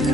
જય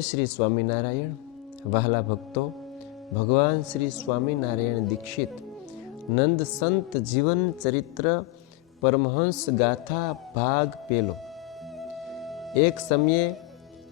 શ્રી સ્વામિનારાયણ. વહાલા ભક્તો, ભગવાન શ્રી સ્વામિનારાયણ દીક્ષિત નંદ સંત જીવન ચરિત્ર પરમહંસ ગાથા ભાગ પહેલો. એક સમયે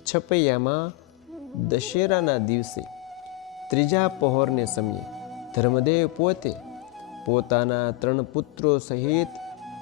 છપૈયામાં દશેરાના દિવસે ત્રીજા પહોરને સમયે ધર્મદેવ પોતે પોતાના 3 પુત્રો સહિત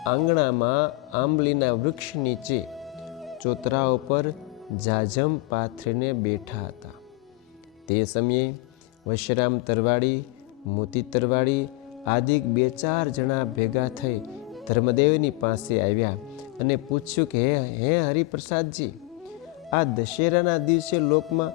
આંગણામાં આંબલીના વૃક્ષ નીચે ચોતરા ઉપર જાજમ પાથરીને બેઠા હતા. તે સમયે વશરામ તરવાડી, મોતી તરવાડી આદિ 2-4 જણા ભેગા થઈ ધર્મદેવની પાસે આવ્યા અને પૂછ્યું કે હે હરિપ્રસાદજી, આ દશેરાના દિવસે લોકમાં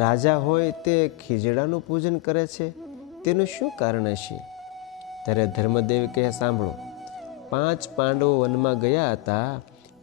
રાજા હોય તે ખીજડાનું પૂજન કરે છે, તેનું શું કારણ હશે? ત્યારે ધર્મદેવ કહે, સાંભળો, 5 પાંડવો વનમાં ગયા હતા.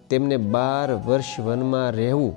તેમને 12 વર્ષ વનમાં રહેવું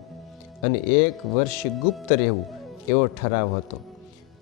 અને 1 વર્ષ ગુપ્ત રહેવું એવો ઠરાવ હતો.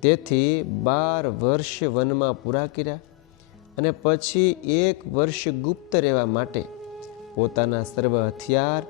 તેથી 12 વર્ષ વનમાં પૂરા કર્યા અને પછી 1 વર્ષ ગુપ્ત રહેવા માટે પોતાના સર્વ હથિયાર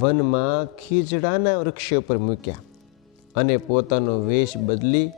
વનમાં ખીજડાના વૃક્ષ ઉપર મૂક્યા અને પોતાનો વેશ બદલી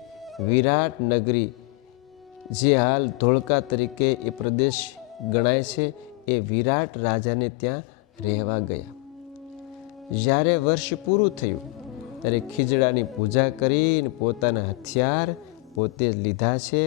વિરાટ નગરી, જે હાલ ધોળકા તરીકે એ પ્રદેશ ગણાય છે, એ વિરાટ રાજાને ત્યાં રહેવા ગયા. જ્યારે વર્ષ પૂરું થયું ત્યારે ખીજડાની પૂજા કરીને પોતાના હથિયાર પોતે લીધા છે.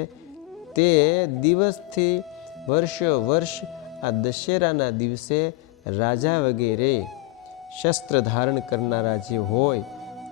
તે દિવસથી વર્ષ આ દશેરાના દિવસે રાજા વગેરે શસ્ત્ર ધારણ કરનારા જે હોય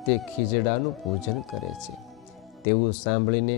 તે ખીજડાનું પૂજન કરે છે. તેવું સાંભળીને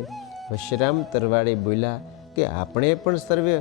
વશરામ તરવાડે બોલ્યા કે આપણે પણ સર્વે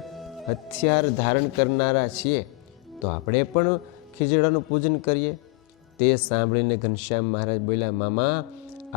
હથિયાર ધારણ કરનારા છીએ, તો આપણે પણ ખીજડાનું પૂજન કરીએ. તે સાંભળીને ઘનશ્યામ મહારાજ બોલ્યા, મામા,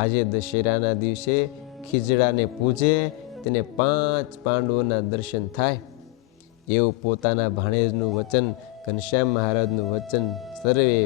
આજે દશેરાના દિવસે ખીજડાને પૂજે તેને 5 પાંડવોના દર્શન થાય. એવું પોતાના ભાણેજનું વચન, ઘનશ્યામ મહારાજનું વચન સર્વે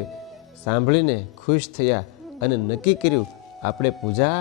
સાંભળીને ખુશ થયા અને નક્કી કર્યું આપણે પૂજા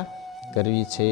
કરવી છે.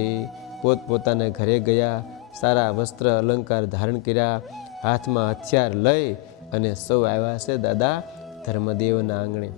પોતપોતાના ઘરે ગયા, સારા વસ્ત્ર અલંકાર ધારણ કર્યા, હાથમાં હથિયાર લઈ અને સૌ આવ્યા છે દાદા ધર્મદેવના આંગણે.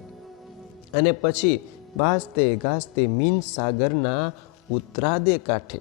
અને પછી બાજતે ગાજતે મીન સાગરના ઉત્તરાદે કાંઠે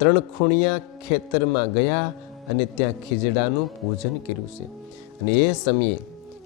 3 ખૂણિયા ખેતરમાં ગયા અને ત્યાં ખીજડાનું પૂજન કર્યું છે. અને એ સમયે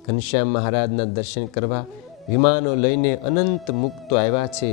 ઘનશ્યામ મહારાજના દર્શન કરવા વિમાનો લઈને અનંત મુક્તો આવ્યા છે.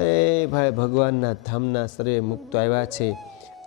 એ ભાઈ, ભગવાનના ધામના સર્વે મુક્તો આવ્યા છે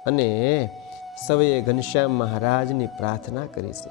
અને સૌએ ઘનશ્યામ મહારાજની પ્રાર્થના કરી છે.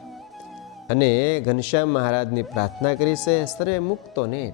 અને ઘનશ્યામ મહારાજની પ્રાર્થના કરી છે સર્વે મુક્તોને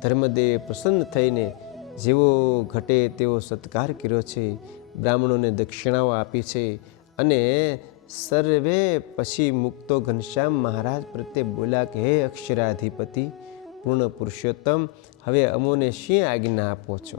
ધર્મદેવે પ્રસન્ન થઈને જેવો ઘટે તેવો સત્કાર કર્યો છે, બ્રાહ્મણોને દક્ષિણાઓ આપી છે. અને સર્વે પછી મુક્તો ઘનશ્યામ મહારાજ પ્રત્યે બોલ્યા કે હે અક્ષરાધિપતિ પૂર્ણ પુરુષોત્તમ, હવે અમોને શી આજ્ઞા આપો છો?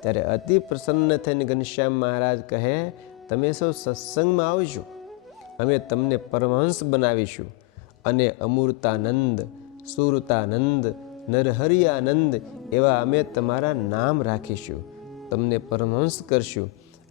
ત્યારે અતિ પ્રસન્ન થઈને ઘનશ્યામ મહારાજ કહે, તમે સૌ સત્સંગમાં આવજો, અમે તમને પરમહંસ બનાવીશું અને અમૂર્તાનંદ, સુરતાનંદ, નરહરિયાનંદ એવા અમે તમારા નામ રાખીશું, તમને પરમહંસ કરશું.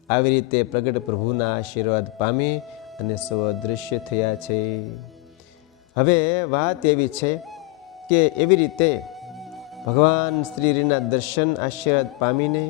આવી રીતે પ્રગટ પ્રભુના આશીર્વાદ પામી અને સૌ અદૃશ્ય થયા છે. હવે વાત એવી છે કે એવી રીતે ભગવાન શ્રીના દર્શન આશીર્વાદ પામીને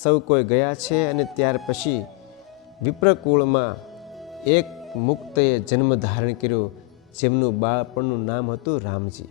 સૌ કોઈ ગયા છે. અને ત્યાર પછી વિપ્રકુળમાં એક મુક્તએ જન્મ ધારણ કર્યો, જેમનું બાળપણનું નામ હતું રામજી.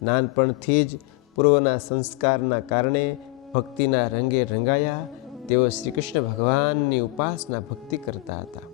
નાનપણથી જ પૂર્વના સંસ્કારના કારણે ભક્તિના રંગે રંગાયા. તેઓ શ્રી કૃષ્ણ ભગવાનની ઉપાસના ભક્તિ કરતા હતા.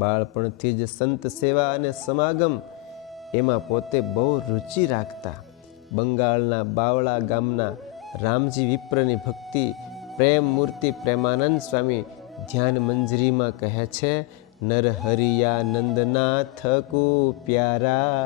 બાળપણથી જ સંત સેવા અને સમાગમ એમાં પોતે બહુ રુચિ રાખતા. બંગાળના બાવળા ગામના રામજી વિપ્રની ભક્તિ પ્રેમ મૂર્તિ પ્રેમાનંદ સ્વામી ધ્યાન મંજરીમાં કહે છે, નરહરિયા નંદનાથ કુ પ્યારા,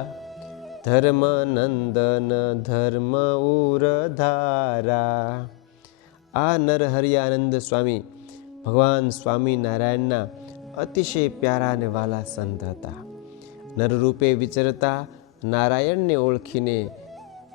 ધર્મ નંદન ધર્મ ઉરધારા. આ નરહરિયાનંદ સ્વામી ભગવાન સ્વામિનારાયણના અતિશય પ્યારા અને વાલા સંત હતા. નરરૂપે વિચરતા નારાયણને ઓળખીને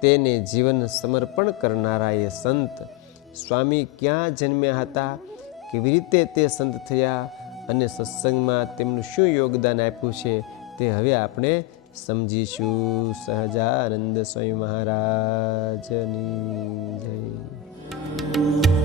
તેને જીવન સમર્પણ કરનારા એ સંત સ્વામી ક્યાં જન્મ્યા હતા, કેવી રીતે તે સંત થયા અને સત્સંગમાં તેમનું શું યોગદાન આપ્યું છે તે હવે આપણે સમજીશું. સહજાનંદ સ્વામી મહારાજની જય.